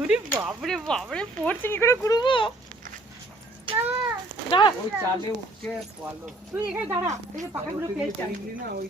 ওরে বাপরে বাপরে, পড়ছে কি করে কুড়বো? ওই চালে উঠে পালো। তুই এখানে দাঁড়া, এই যে পাখাগুলো পেয়েছি আমি। না ওই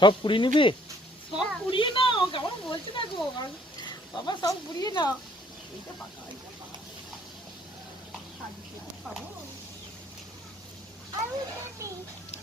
সব পুড়িয়ে নিবি? সব পুড়িয়ে নাও, কেমন বলছে না গো বাবা, সব পুড়িয়ে নাও। এইটা পাকা, এইটা পাকা।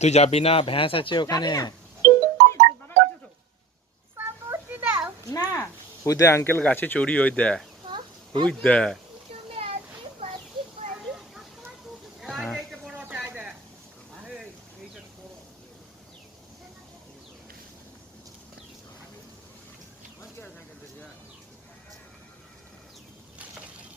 তুই যাবি না? ভ্যাঁস আছে ওখানে। না ওই দে আঙ্কেল গাছে চড়ি, ওই দে, ওই দে।